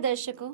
दर्शकों,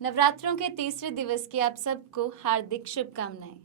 नवरात्रों के तीसरे दिवस की आप सबको हार्दिक शुभकामनाएं।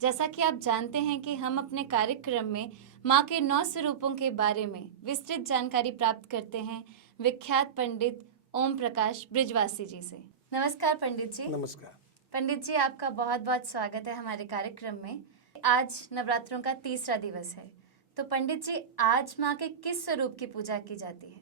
जैसा कि आप जानते हैं कि हम अपने कार्यक्रम में माँ के 9 स्वरूपों के बारे में विस्तृत जानकारी प्राप्त करते हैं विख्यात पंडित ओम प्रकाश बृजवासी जी से। नमस्कार पंडित जी। नमस्कार पंडित जी, आपका बहुत बहुत स्वागत है हमारे कार्यक्रम में। आज नवरात्रों का तीसरा दिवस है, तो पंडित जी आज माँ के किस स्वरूप की पूजा की जाती है?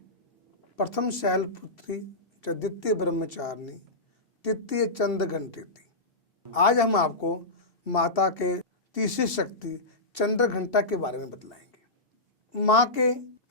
प्रथम शैलपुत्री च द्वितीय ब्रह्मचारिणी तृतीय चंद्रघंटेति। आज हम आपको माता के तीसरी शक्ति चंद्र घंटा के बारे में बतलाएंगे। माँ के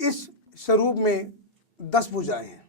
इस स्वरूप में 10 भुजाएं हैं।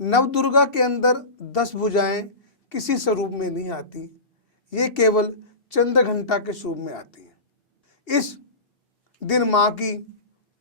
नवदुर्गा के अंदर 10 भुजाएं किसी स्वरूप में नहीं आती, ये केवल चंद्र घंटा के स्वरूप में आती हैं। इस दिन माँ की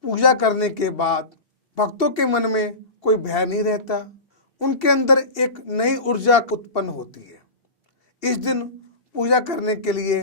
पूजा करने के बाद भक्तों के मन में कोई भय नहीं रहता, उनके अंदर एक नई ऊर्जा उत्पन्न होती है। इस दिन पूजा करने के लिए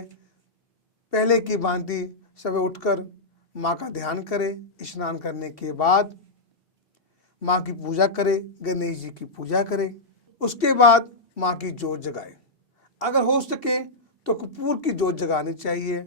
पहले की भांति सुबह उठकर माँ का ध्यान करें, स्नान करने के बाद माँ की पूजा करें, गणेश जी की पूजा करें, उसके बाद माँ की जोत जगाएं। अगर हो सके तो कपूर की जोत जगानी चाहिए।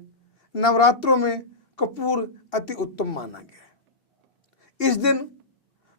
नवरात्रों में कपूर अति उत्तम माना गया है। इस दिन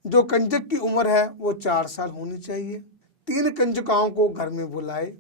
जो कंजक की उम्र है वो 4 साल होनी चाहिए। 3 कंजकाओं को घर में बुलाए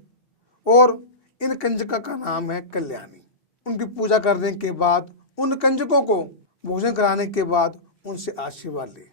और इन कंजका का नाम है कल्याणी। उनकी पूजा करने के बाद उन कंजकों को भोजन कराने के बाद उनसे आशीर्वाद ले।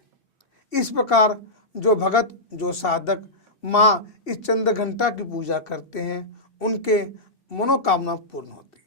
इस प्रकार जो भगत, जो साधक माँ इस चंद्र घंटा की पूजा करते हैं उनके मनोकामना पूर्ण होती है।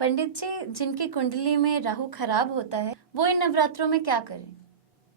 पंडित जी, जिनकी कुंडली में राहु खराब होता है वो इन नवरात्रों में क्या करें?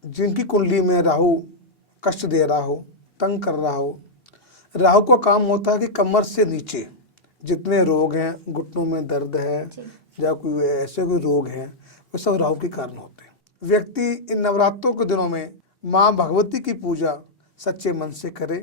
जिनकी कुंडली में राहु कष्ट दे रहा हो, तंग कर रहा हो, राहु का काम होता है कि कमर से नीचे जितने रोग हैं, घुटनों में दर्द है या कोई ऐसे कोई रोग हैं, वो सब राहु के कारण होते हैं। व्यक्ति इन नवरात्रों के दिनों में माँ भगवती की पूजा सच्चे मन से करे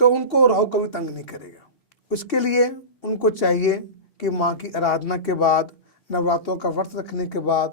तो उनको राहु कभी तंग नहीं करेगा। उसके लिए उनको चाहिए कि माँ की आराधना के बाद, नवरात्रों का व्रत रखने के बाद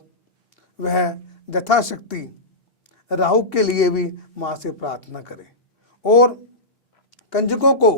वह यथाशक्ति राहु के लिए भी माँ से प्रार्थना करें और कंजकों को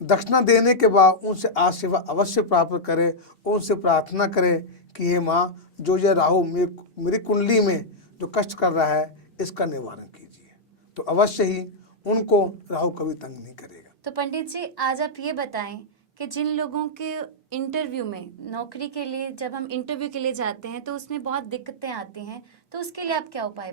दक्षिणा देने के बाद उनसे आशीर्वाद अवश्य प्राप्त करें और उनसे प्रार्थना करें कि हे माँ, जो ये राहु मेरी कुंडली में जो कष्ट कर रहा है इसका निवारण कीजिए, तो अवश्य ही उनको राहु कभी तंग नहीं करेगा। तो पंडित जी आज आप ये बताएं कि जिन लोगों के इंटरव्यू में, नौकरी के लिए जब हम इंटरव्यू के लिए जाते हैं तो उसमें बहुत दिक्कतें आती हैं, तो उसके लिए आप क्या उपाय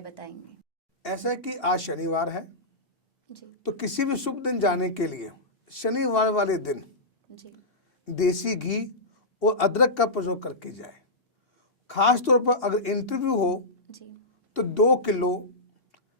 बताएंगे? ऐसा है कि आज शनिवार है जी तो किसी भी शुभ दिन जाने के लिए शनिवार वाले दिन जी देसी घी और अदरक का प्रयोग करके जाए। खास तौर पर अगर इंटरव्यू हो जी तो 2 किलो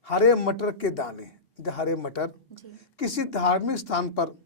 हरे मटर के दाने, हरे मटर जी किसी धार्मिक स्थान पर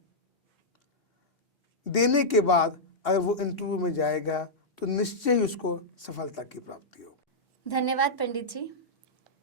देने के बाद अगर वो इंटरव्यू में जाएगा तो निश्चय ही उसको सफलता की प्राप्ति होगी। धन्यवाद पंडित जी।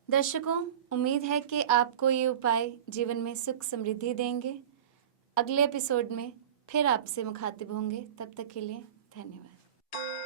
दर्शकों, उम्मीद है कि आपको ये उपाय जीवन में सुख समृद्धि देंगे। अगले एपिसोड में फिर आपसे मुखातिब होंगे, तब तक के लिए धन्यवाद।